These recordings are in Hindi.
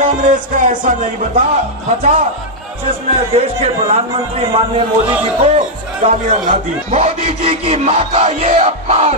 कांग्रेस का ऐसा नहीं बचा जिसने देश के प्रधानमंत्री माननीय मोदी जी को गालियां न दी। मोदी जी की मां का ये अपमान,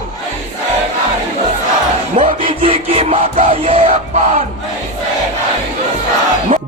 मोदी जी की मां का ये अपमान।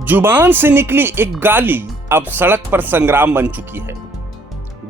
जुबान से निकली एक गाली अब सड़क पर संग्राम बन चुकी है।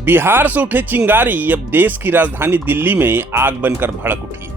बिहार से उठे चिंगारी अब देश की राजधानी दिल्ली में आग बनकर भड़क उठी है।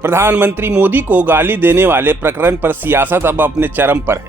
प्रधानमंत्री मोदी को गाली देने वाले प्रकरण पर सियासत अब अपने चरम पर है।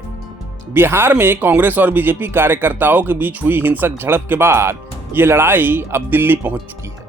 बिहार में कांग्रेस और बीजेपी कार्यकर्ताओं के बीच हुई हिंसक झड़प के बाद ये लड़ाई अब दिल्ली पहुंच चुकी है।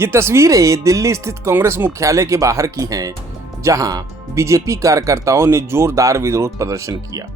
ये तस्वीरें दिल्ली स्थित कांग्रेस मुख्यालय के बाहर की हैं, जहां बीजेपी कार्यकर्ताओं ने जोरदार विरोध प्रदर्शन किया।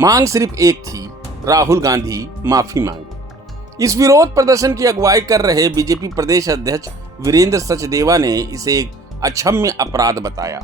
मांग सिर्फ एक थी, राहुल गांधी माफी मांगे। इस विरोध प्रदर्शन की अगुवाई कर रहे बीजेपी प्रदेश अध्यक्ष वीरेंद्र सचदेवा ने इसे एक अक्षम्य अपराध बताया।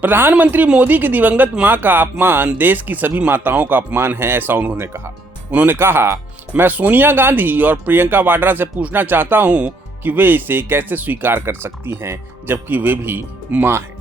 प्रधानमंत्री मोदी की दिवंगत मां का अपमान देश की सभी माताओं का अपमान है, ऐसा उन्होंने कहा। उन्होंने कहा, मैं सोनिया गांधी और प्रियंका वाड्रा से पूछना चाहता हूं कि वे इसे कैसे स्वीकार कर सकती हैं, जबकि वे भी मां हैं।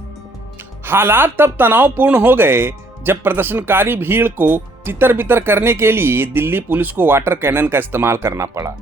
हालात तब तनावपूर्ण हो गए जब प्रदर्शनकारी भीड़ को तितर-बितर करने के लिए दिल्ली पुलिस को वाटर कैनन का इस्तेमाल करना पड़ा।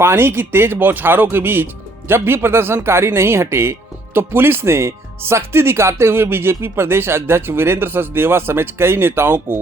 पानी की तेज बौछारों के बीच जब भी प्रदर्शनकारी नहीं हटे तो पुलिस ने सख्ती दिखाते हुए बीजेपी प्रदेश अध्यक्ष वीरेंद्र सचदेवा समेत कई नेताओं को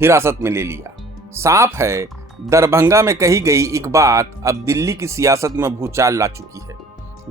हिरासत में ले लिया। साफ है, दरभंगा में कही गई एक बात अब दिल्ली की सियासत में भूचाल ला चुकी है।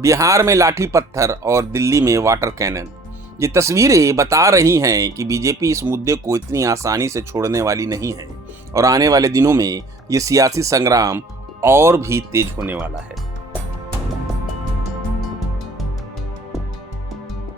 बिहार में लाठी पत्थर और दिल्ली में वाटर कैनन। ये तस्वीरें बता रही हैं कि बीजेपी इस मुद्दे को इतनी आसानी से छोड़ने वाली नहीं है और आने वाले दिनों में ये सियासी संग्राम और भी तेज होने वाला है।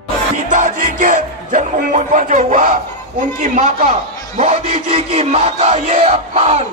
पिताजी के जन्मभूमि पर जो हुआ, उनकी मां का, मोदी जी की मां का ये अपमान,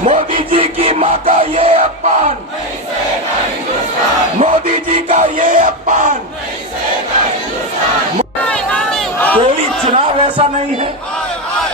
मोदी जी की मां का ये अपमान, मोदी जी का ये अपमान। कोई चुनाव ऐसा नहीं है,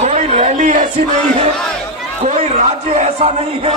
कोई रैली ऐसी नहीं है, कोई राज्य ऐसा नहीं है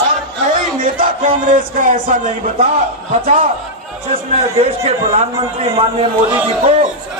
और कोई नेता कांग्रेस का ऐसा नहीं बचा जिसने देश के प्रधानमंत्री माननीय मोदी जी को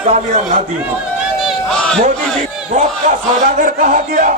गालियां न दी हो। मोदी जी मौत का सौदागर कहा गया,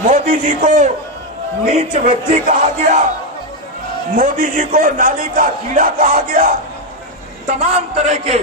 मोदी जी को नीच व्यक्ति कहा गया, मोदी जी को नाली का कीड़ा कहा गया। तमाम तरह के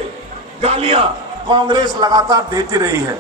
गालियां कांग्रेस लगातार देती रही है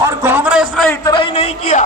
और कांग्रेस ने इतना ही नहीं किया।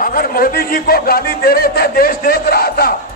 अगर मोदी जी को गाली दे रहे थे, देश देख रहा था।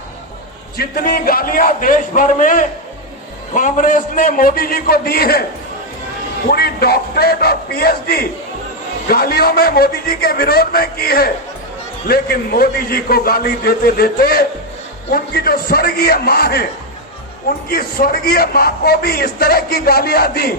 जितनी गालियां देश भर में कांग्रेस ने मोदी जी को दी है, पूरी डॉक्टरेट और पीएचडी गालियों में मोदी जी के विरोध में की है, लेकिन मोदी जी को गाली देते देते उनकी जो स्वर्गीय मां है, उनकी स्वर्गीय मां को भी इस तरह की गालियां दी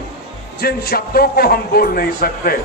जिन शब्दों को हम बोल नहीं सकते।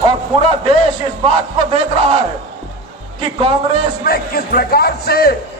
और पूरा देश इस बात को देख रहा है कि कांग्रेस में किस प्रकार से,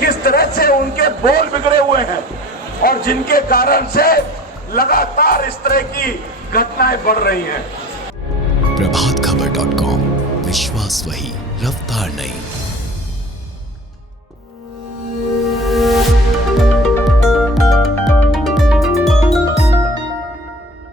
किस तरह से उनके बोल बिगड़े हुए हैं और जिनके कारण से लगातार इस तरह की घटनाएं बढ़ रही हैं। प्रभातखबर.com, विश्वास वही, रफ्तार नहीं।